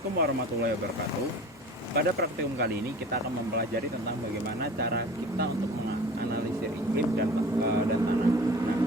Assalamualaikum warahmatullahi wabarakatuh. Pada praktikum kali ini kita akan mempelajari tentang bagaimana cara kita untuk menganalisir iklim dan tanah. Nah,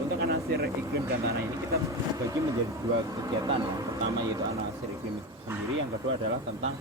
untuk analisir iklim dan tanah ini kita bagi menjadi dua kegiatan. Yang pertama yaitu analisir iklim itu sendiri, yang kedua adalah tentang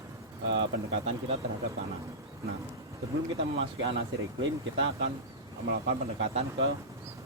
pendekatan kita terhadap tanah. Nah, sebelum kita memasuki analisir iklim, kita akan melakukan pendekatan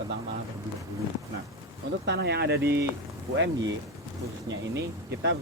tentang tanah terlebih dahulu. Nah, untuk tanah yang ada di UMY khususnya ini kita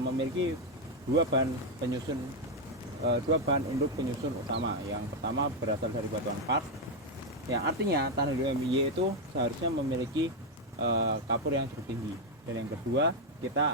memiliki dua bahan induk penyusun utama. Yang pertama berasal dari batuan kars, yang artinya tanah di UMY itu seharusnya memiliki kapur yang cukup tinggi. Dan yang kedua kita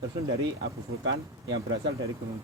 tersusun dari abu vulkan yang berasal dari Gunung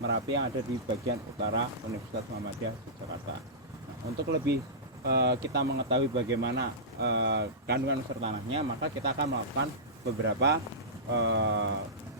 Merapi yang ada di bagian utara Universitas Muhammadiyah Yogyakarta. Nah, untuk lebih kita mengetahui bagaimana kandungan unsur tanahnya, maka kita akan melakukan beberapa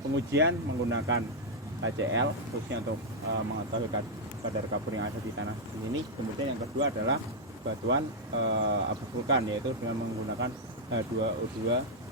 pengujian menggunakan HCl khususnya untuk mengetahui kadar kapur yang ada di tanah ini. Kemudian yang kedua adalah batuan abu vulkan, yaitu dengan menggunakan H2O2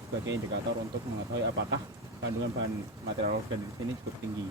sebagai indikator untuk mengetahui apakah kandungan bahan material organik di sini cukup tinggi.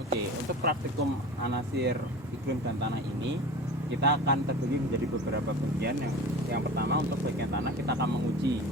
Oke, untuk praktikum analisir iklim dan tanah ini kita akan terbagi menjadi beberapa bagian. Yang pertama untuk bagian tanah kita akan menguji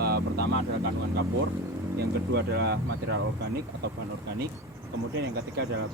pertama adalah kandungan kapur, yang kedua adalah material organik atau bahan organik, kemudian yang ketiga adalah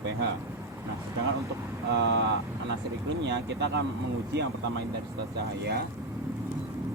pH. Nah, sedangkan untuk analisir iklimnya kita akan menguji yang pertama intensitas cahaya,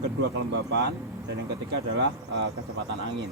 kedua kelembapan, dan yang ketiga adalah kecepatan angin.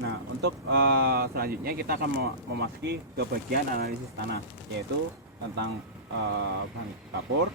Nah, untuk selanjutnya kita akan memasuki ke bagian analisis tanah, yaitu tentang bahan kapur,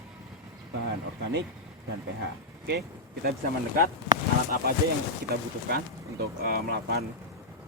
bahan organik, dan pH. Oke, kita bisa mendekat alat apa aja yang kita butuhkan untuk melakukan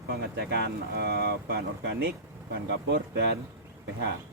pengecekan bahan organik, bahan kapur, dan pH.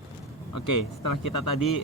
Oke, setelah kita tadi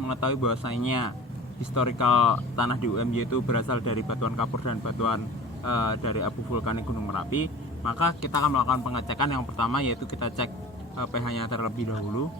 mengetahui bahwasanya historical tanah di UMY itu berasal dari batuan kapur dan batuan dari abu vulkanik Gunung Merapi, maka kita akan melakukan pengecekan. Yang pertama yaitu kita cek pH-nya terlebih dahulu.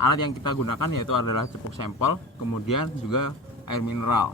Alat yang kita gunakan yaitu adalah cepuk sampel, kemudian juga air mineral.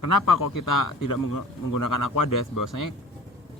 Kenapa kok kita tidak menggunakan Aquades? Bahwasanya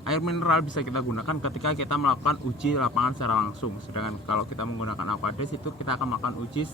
air mineral bisa kita gunakan ketika kita melakukan uji lapangan secara langsung. Sedangkan kalau kita menggunakan Aquades itu kita akan melakukan uji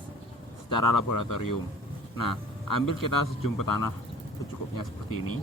secara laboratorium. Nah, ambil kita sejumput tanah secukupnya seperti ini.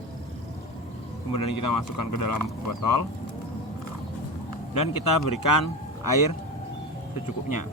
Kemudian kita masukkan ke dalam botol dan kita berikan air secukupnya.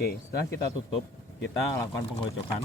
Oke, setelah kita tutup, kita lakukan penggocokan.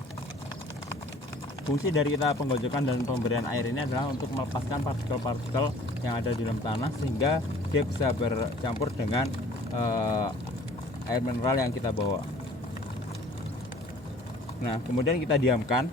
Fungsi dari kita penggocokan dan pemberian air ini adalah untuk melepaskan partikel-partikel yang ada di dalam tanah sehingga dia bisa bercampur dengan air mineral yang kita bawa. Nah, kemudian kita diamkan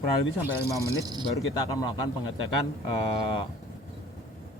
kurang lebih sampai 5 menit, baru kita akan melakukan pengecekan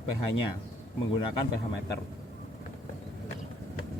pH-nya menggunakan pH meter.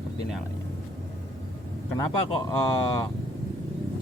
Seperti ini alatnya. Kenapa kok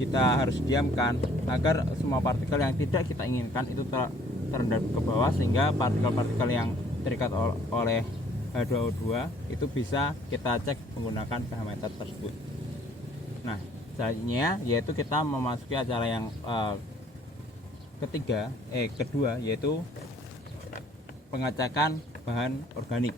kita harus diamkan? Agar semua partikel yang tidak kita inginkan itu terendam ke bawah, sehingga partikel-partikel yang terikat oleh H2O2 itu bisa kita cek menggunakan pH meter tersebut. Nah, selanjutnya yaitu kita memasuki acara yang kedua, yaitu pengecekan bahan organik.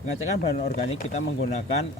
Pengecekan bahan organik kita menggunakan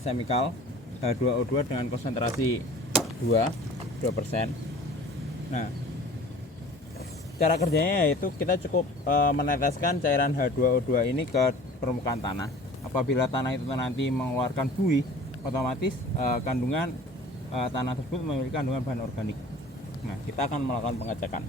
chemical H2O2 dengan konsentrasi 2%. Nah, cara kerjanya yaitu kita cukup meneteskan cairan H2O2 ini ke permukaan tanah. Apabila tanah itu nanti mengeluarkan buih, otomatis kandungan tanah tersebut memiliki kandungan bahan organik. Nah, kita akan melakukan pengecekan.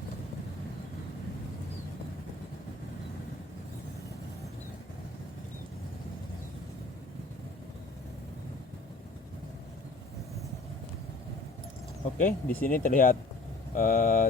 Oke, di sini terlihat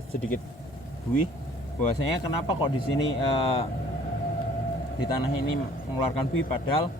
sedikit buih. Bahwasanya kenapa kok di sini di tanah ini mengeluarkan buih, padahal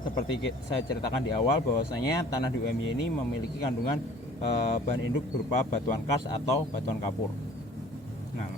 seperti saya ceritakan di awal bahwasanya tanah di UMY ini memiliki kandungan bahan induk berupa batuan kars atau batuan kapur. Nah,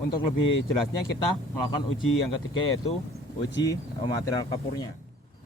untuk lebih jelasnya kita melakukan uji yang ketiga, yaitu uji material kapurnya.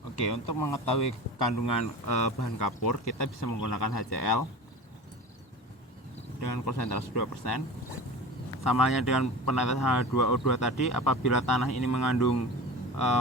Oke, untuk mengetahui kandungan bahan kapur, kita bisa menggunakan HCl dengan konsentrasi 2%. Sama halnya dengan penetesan H2O2 tadi, apabila tanah ini mengandung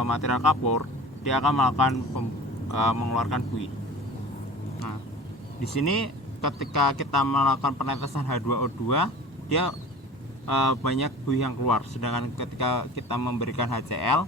material kapur, dia akan mengeluarkan buih. Nah, di sini ketika kita melakukan penetesan H2O2, dia banyak buih yang keluar, sedangkan ketika kita memberikan HCl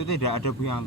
itu tidak ada buih yang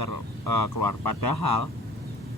keluar. Padahal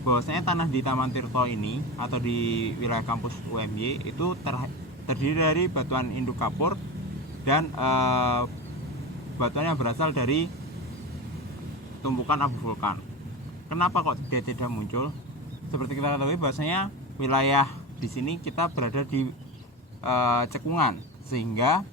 bahwasanya tanah di Taman Tirto ini atau di wilayah kampus UMY itu terdiri dari batuan induk kapur dan batuan yang berasal dari tumpukan abu vulkan. Kenapa kok dia tidak muncul? Seperti kita ketahui bahwasanya wilayah di sini kita berada di cekungan, sehingga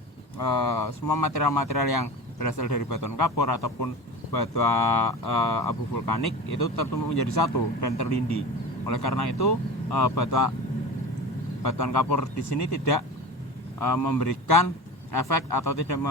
semua material-material yang berasal dari batuan kapur ataupun batuan abu vulkanik itu tertumpuk menjadi satu dan terlindih. Oleh karena itu batuan kapur di sini tidak memberikan efek atau tidak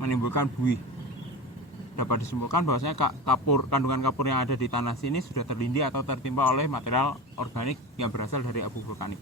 menimbulkan buih. Dapat disimpulkan bahwasanya kandungan kapur yang ada di tanah sini sudah terlindih atau tertimpa oleh material organik yang berasal dari abu vulkanik.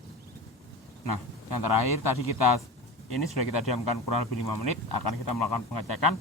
Nah, yang terakhir tadi ini sudah kita diamkan kurang lebih 5 menit, akan kita melakukan pengecekan.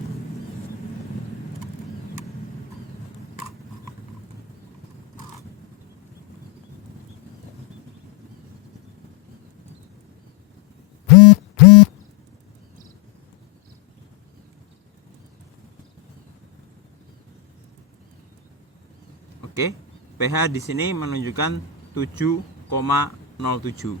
Oke, pH di sini menunjukkan 7,07.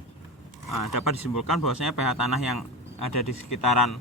Nah, dapat disimpulkan bahwasanya pH tanah yang ada di sekitaran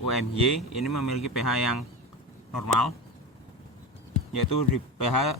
UMY ini memiliki pH yang normal, yaitu di pH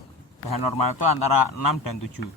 normal itu antara 6 dan 7.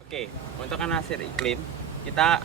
Oke, untuk analisis iklim kita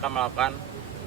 akan melakukan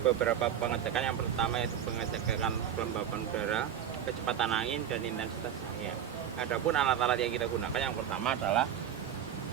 beberapa pengecekan. Yang pertama yaitu pengecekan kelembapan udara, kecepatan angin, dan intensitas cahaya. Adapun alat-alat yang kita gunakan, yang pertama adalah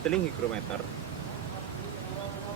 seling hygrometer.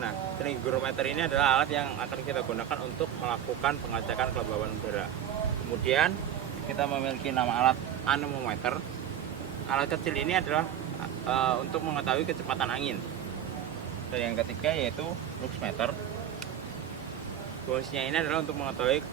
Nah, seling hygrometer ini adalah alat yang akan kita gunakan untuk melakukan pengecekan kelembaban udara. Kemudian kita memiliki nama alat anemometer. Alat kecil ini adalah untuk mengetahui kecepatan angin. Dan yang ketiga yaitu luxmeter. Fungsinya ini adalah untuk mengetahui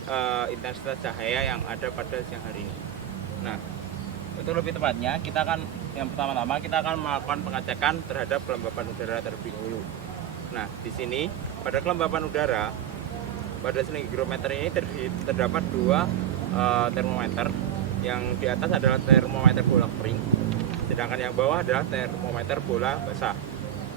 intensitas cahaya yang ada pada siang hari ini. Nah, untuk lebih tepatnya, yang pertama-tama kita akan melakukan pengecekan terhadap kelembapan udara terlebih dahulu. Nah, di sini pada kelembapan udara, pada seling hygrometer ini terdapat dua termometer. Yang di atas adalah termometer bola kering, sedangkan yang bawah adalah termometer bola basah.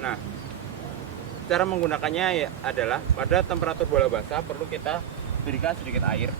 Nah, cara menggunakannya adalah pada temperatur bola basah perlu kita berikan sedikit air.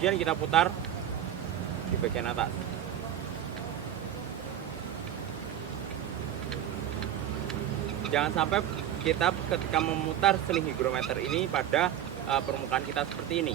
Kemudian kita putar di bagian atas. Jangan sampai kita ketika memutar seling hygrometer ini pada permukaan kita seperti ini,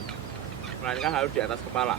melainkan harus di atas kepala.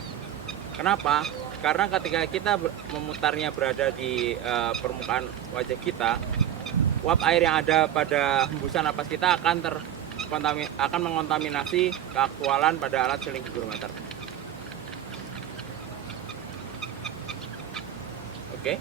Kenapa? Karena ketika kita memutarnya berada di permukaan wajah kita, uap air yang ada pada hembusan napas kita akan mengontaminasi keaktualan pada alat seling hygrometer. Oke,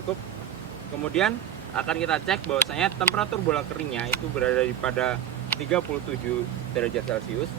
cukup. Kemudian akan kita cek bahwasanya temperatur bola keringnya itu berada pada 37 derajat Celcius,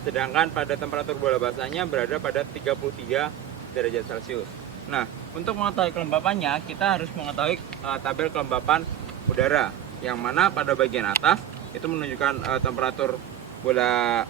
sedangkan pada temperatur bola basahnya berada pada 33 derajat Celcius. Nah, untuk mengetahui kelembapannya, kita harus mengetahui tabel kelembapan udara, yang mana pada bagian atas itu menunjukkan temperatur bola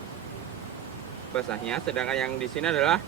basahnya, sedangkan yang di sini adalah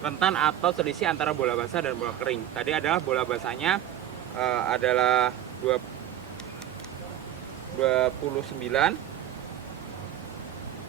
rentan atau selisih antara bola basah dan bola kering. Tadi adalah bola basahnya adalah 29,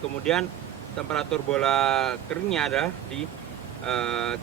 kemudian temperatur bola keringnya adalah di 35,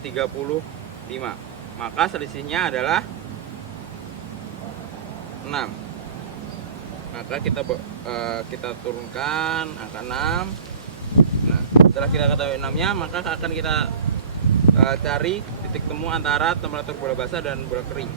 maka selisihnya adalah 6. Maka kita turunkan angka 6. Nah, setelah kita ketahui 6 nya, maka akan kita cari titik temu antara temperatur bola basah dan bola kering,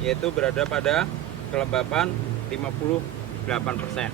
yaitu berada pada kelembapan 58%.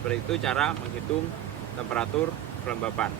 Seperti itu cara menghitung temperatur kelembapan.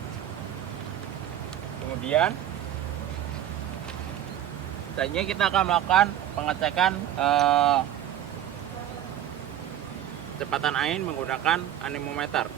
Kemudian selanjutnya kita akan melakukan pengecekan kecepatan angin menggunakan anemometer.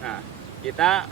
Nah, kita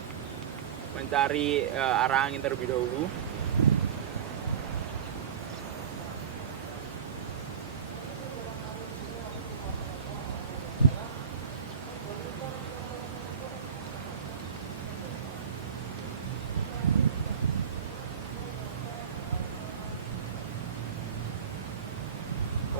mencari arah angin terlebih dahulu.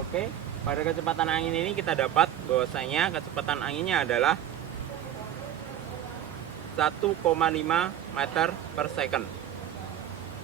Oke, pada kecepatan angin ini kita dapat bahwasanya kecepatan anginnya adalah 1,5 meter per second,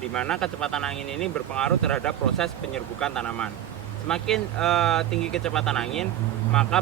di mana kecepatan angin ini berpengaruh terhadap proses penyerbukan tanaman. Semakin tinggi kecepatan angin, maka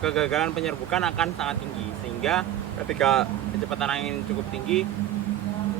kegagalan penyerbukan akan sangat tinggi, sehingga ketika kecepatan angin cukup tinggi,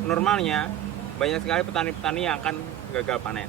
normalnya banyak sekali petani-petani yang akan gagal panen.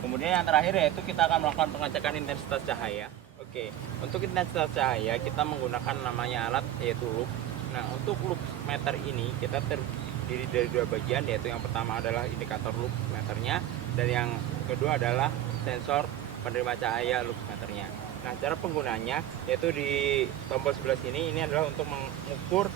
Kemudian yang terakhir yaitu kita akan melakukan pengecekan intensitas cahaya. Oke, untuk intensitas cahaya kita menggunakan namanya alat yaitu lux. Nah, untuk lux meter ini kita terdiri dari dua bagian, yaitu yang pertama adalah indikator lux meternya dan yang kedua adalah sensor penerima cahaya lux meternya. Nah, cara penggunanya yaitu di tombol sebelah sini, ini adalah untuk mengukur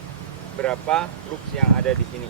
berapa lux yang ada di sini.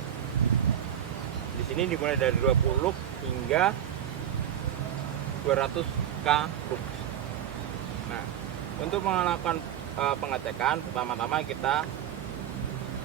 Di sini dimulai dari 20 lux hingga 200k lux. Nah, untuk melakukan pengecekan, pertama-tama kita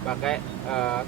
pakai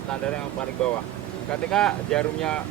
standar yang paling bawah. Ketika jarumnya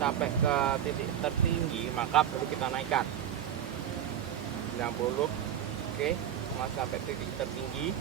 sampai ke titik tertinggi, maka perlu kita naikkan 90 lux. Oke, sampai titik tertinggi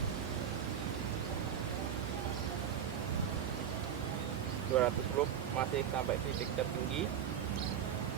200 lux, masih sampai titik tertinggi.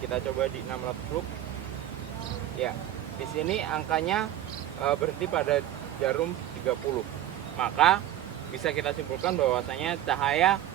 Kita coba di 600 lux. Ya, di sini angkanya berhenti pada jarum 30. Maka bisa kita simpulkan bahwasanya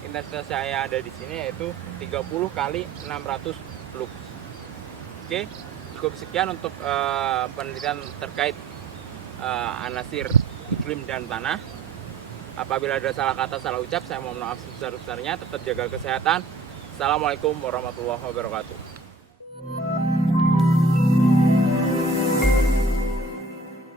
intensitas cahaya ada di sini yaitu 30 kali 600 lux. Oke, cukup sekian untuk penelitian terkait anasir iklim dan tanah. Apabila ada salah kata, salah ucap, saya mohon maaf sebesar-besarnya. Tetap jaga kesehatan. Assalamualaikum warahmatullahi wabarakatuh.